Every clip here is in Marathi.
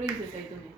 प्रिन्सेस आहे तुम्ही.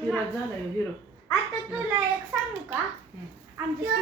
हिरो झाला हिरो. आता तुला एक सांगू का? आमच्या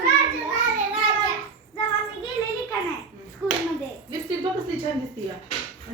जेव्हा मी गेलेली का नाही स्कूल मध्ये, लिपस्टिक बघ कसली छान दिसती या.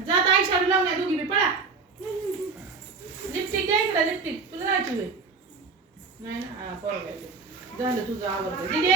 जात आयशाडो लावण्या दोघी बी पळा. लिपस्टिक द्या इकडे. लिपस्टिक तुला जायची होय नाही ना? पोरं झालं तुझं आवडतं. दिदी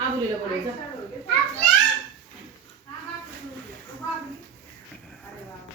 आबुलीला बोलायचं.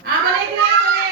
आम्हाला इकडे आबुले.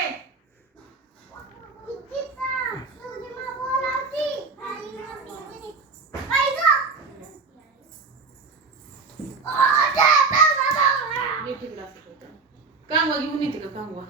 कांगवा घेऊन येते का? कांगवा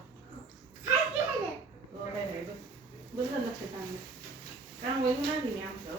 बस झालं लक्षात चांगलं. कांगवा घेऊन आली मी आमच्या.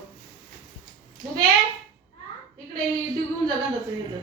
उभे इकडे घेऊन जा गंधाचं ह्याचं.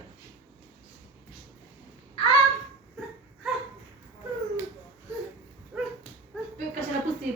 कशाला पुसते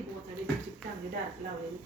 चांगली डार्क लावलेली.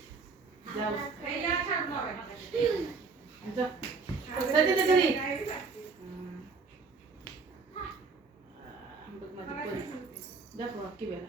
दाखवा किव्याला.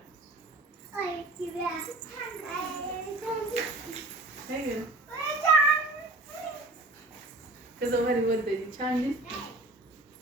कसं भारी बोलते छान दिसते.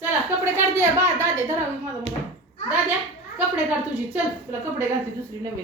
चला कपडे काढ द्या. दाद्या धरावी माझा मोबाईल. दाद्या कपडे काढ तुझी. चल तुला कपडे घालते दुसरी नवीन.